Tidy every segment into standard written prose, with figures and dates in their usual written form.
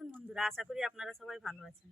আছেন বন্ধুরা? আশা করি আপনারা সবাই ভালো আছেন।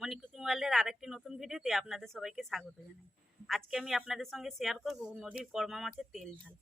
মনি কুকিং ওয়ার্ল্ডের আরেকটি নতুন ভিডিওতে আপনাদের সবাইকে স্বাগত জানাই। আজকে আমি আপনাদের সঙ্গে শেয়ার করব নদীর কড়মা মাছের তেল ঝাল।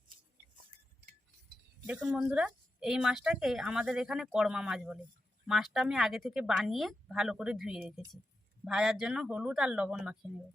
দেখুন বন্ধুরা, এই মাছটাকে আমাদের এখানে কড়মা মাছ বলে। মাছটা আমি আগে থেকে বানিয়ে ভালো করে ধুয়ে রেখেছি। ভাজার জন্য হলুদ আর লবণ মাখিয়ে নেব।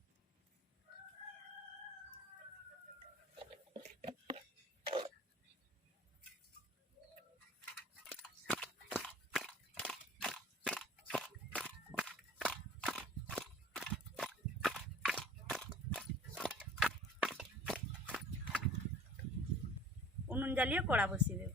উনুন জ্বালিয়ে কড়া বসিয়ে দেব।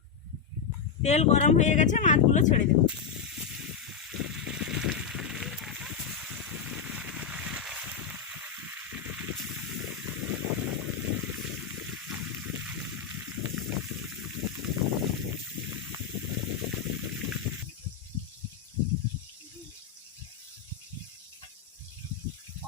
তেল গরম হয়ে গেছে, মাছগুলো ছেড়ে দেব।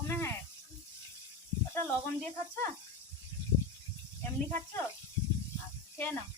হ্যাঁ, ওটা লবণ দিয়ে খাচ্ছ? এমনি খাচ্ছ? খেয়ে নাও।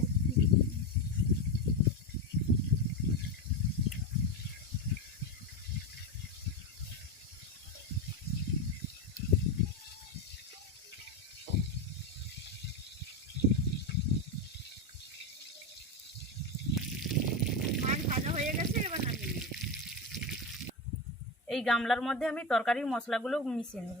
এই গামলার মধ্যে আমি তরকারির মশলাগুলো মিশিয়ে নেব।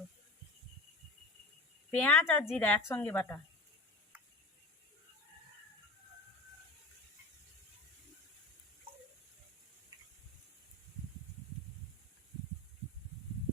পেঁয়াজ আর জিরা একসঙ্গে বাটা,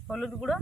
হলুদ গুঁড়ো,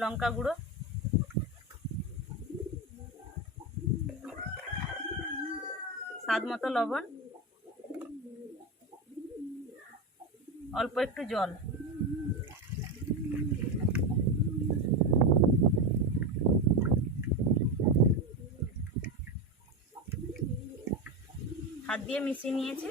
লঙ্কা গুঁড়ো, স্বাদ মতো লবণ, অল্প একটু জল। হাত দিয়ে মিশিয়ে নিয়েছি,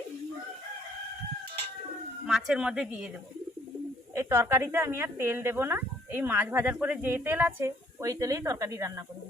মাছের মধ্যে দিয়ে দেব। এই তরকারিতে আমি আর তেল দেব না, এই মাছ ভাজার পরে যে তেল আছে ওই তেলেই তরকারি রান্না করব।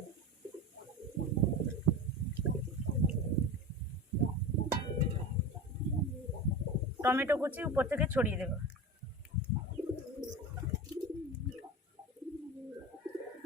টমেটো কুচি উপর থেকে ছড়িয়ে দেব।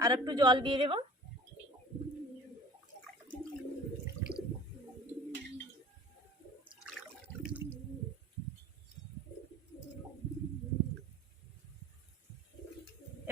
আর একটু জল দিয়ে দেব।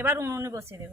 এবার উনুনে বসিয়ে দেব।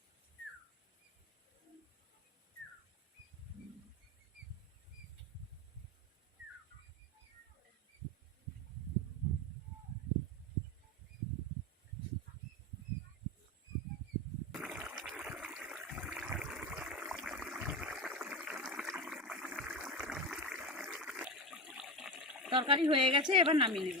তরকারি হয়ে গেছে, এবার নামিয়ে নেব।